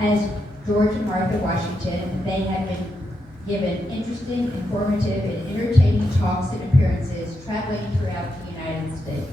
As George and Martha Washington, they have been given interesting, informative, and entertaining talks and appearances traveling throughout the United States.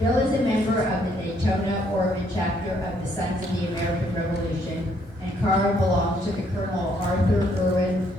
Bill is a member of the Daytona, Ormond chapter of the Sons of the American Revolution, and Cara belongs to the Colonel Arthur Irwin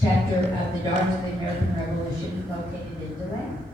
chapter of the Daughters of the American Revolution located in DeLand.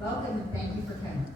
Welcome and thank you for coming.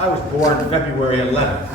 I was born February 11th,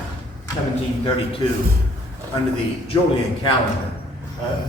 1732, under the Julian calendar,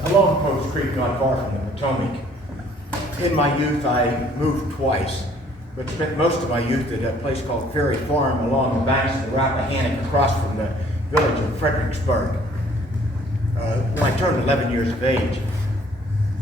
along Post Creek, not far from the Potomac. In my youth, I moved twice, but spent most of my youth at a place called Ferry Farm along the banks of the Rappahannock across from the village of Fredericksburg. When I turned 11 years of age,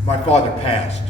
my father passed,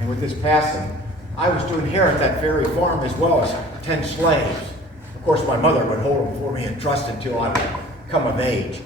and with his passing, I was to inherit that Ferry Farm as well as 10 slaves. Of course, my mother would hold them for me in trust until I would come of age.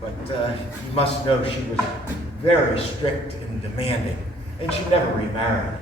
But you must know she was very strict and demanding, and she never remarried.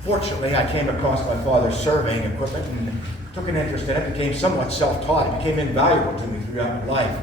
Fortunately, I came across my father's surveying equipment and took an interest in it, became somewhat self-taught. It became invaluable to me throughout my life.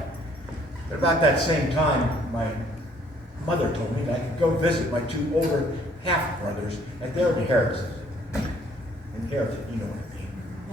But about that same time, my mother told me that I could go visit my two older half-brothers at their inheritance. Inherited, you know what I mean.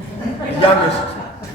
The youngest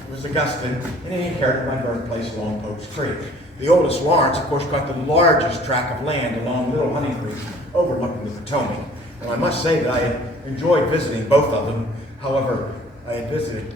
was Augustine, and he inherited my birthplace along Post Creek. The oldest, Lawrence, of course, got the largest tract of land along Little Honey Creek, overlooking the Potomac. And I must say that I had enjoyed visiting both of them. However, I had visited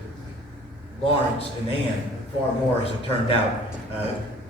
Lawrence and Anne far more, as it turned out.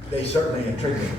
They certainly intrigued me.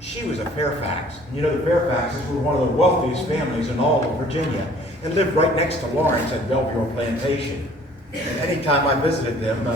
She was a Fairfax. You know, the Fairfaxes were one of the wealthiest families in all of Virginia and lived right next to Lawrence at Belleville Plantation. And anytime I visited them,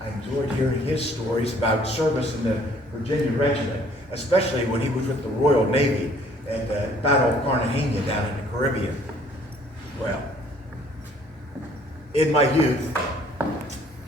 I enjoyed hearing his stories about service in the Virginia Regiment, especially when he was with the Royal Navy at the Battle of Cartagena down in the Caribbean. Well, in my youth,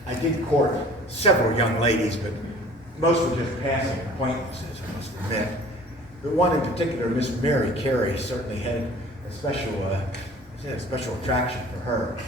I did court several young ladies, but most were just passing acquaintances, I must admit. The one in particular, Miss Mary Carey, certainly had a special attraction for her.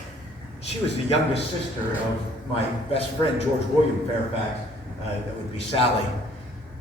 She was the youngest sister of my best friend, George William Fairfax, that would be Sally.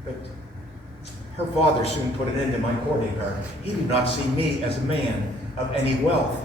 But her father soon put an end to my courting her. He did not see me as a man of any wealth.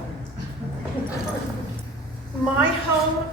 My home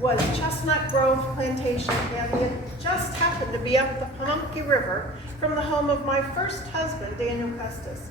was Chestnut Grove Plantation, and it just happened to be up the Pamunkey River from the home of my first husband, Daniel Custis.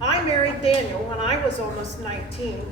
I married Daniel when I was almost 19.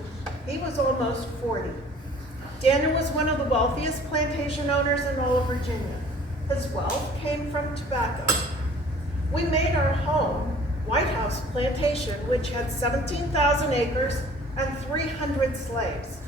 He was almost 40. Daniel was one of the wealthiest plantation owners in all of Virginia. His wealth came from tobacco. We made our home White House Plantation, which had 17,000 acres and 300 slaves.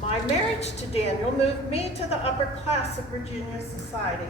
My marriage to Daniel moved me to the upper class of Virginia society.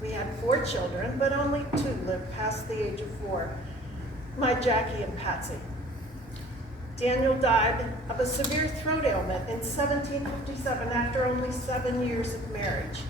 We had 4 children, but only 2 lived past the age of 4, my Jackie and Patsy. Daniel died of a severe throat ailment in 1757 after only 7 years of marriage,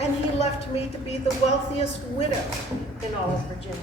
and he left me to be the wealthiest widow in all of Virginia.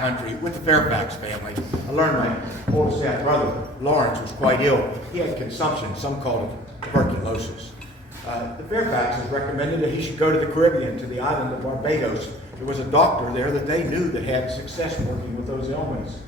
Country with the Fairfax family. I learned my oldest half brother, Lawrence, was quite ill. He had consumption, some called it tuberculosis. The Fairfaxes recommended that he should go to the Caribbean, to the island of Barbados. There was a doctor there that they knew that had success working with those ailments.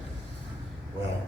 Well,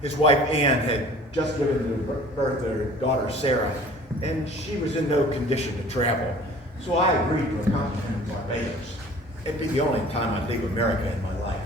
his wife Anne had just given birth to their daughter Sarah, and she was in no condition to travel. So I agreed to accompany him to Barbados. It'd be the only time I'd leave America in my life.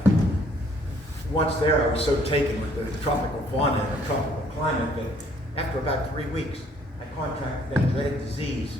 Once there, I was so taken with the tropical fauna and the tropical climate that after about 3 weeks, I contracted that dreaded disease,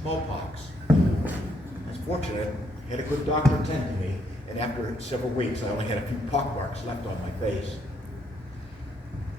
smallpox. I was fortunate, I had a good doctor attend to me, and after several weeks, I only had a few pockmarks left on my face.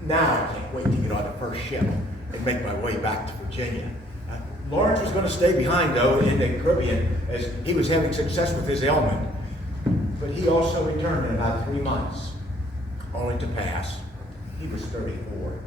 Now I can't wait to get on the first ship and make my way back to Virginia. Lawrence was going to stay behind, though, in the Caribbean, as he was having success with his ailment. But he also returned in about 3 months, only to pass. He was 34.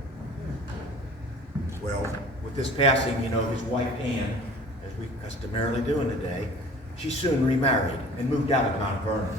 Well, with this passing, you know, his wife Anne, as we customarily do in the day, she soon remarried and moved out of Mount Vernon.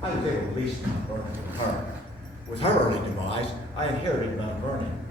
I was able to lease Mount Vernon from her. With her early demise, I inherited Mount Vernon.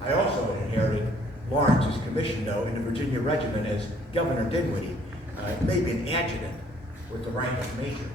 I also inherited Lawrence's commission, though, in the Virginia Regiment as Governor Dinwiddie, maybe an adjutant with the rank of major.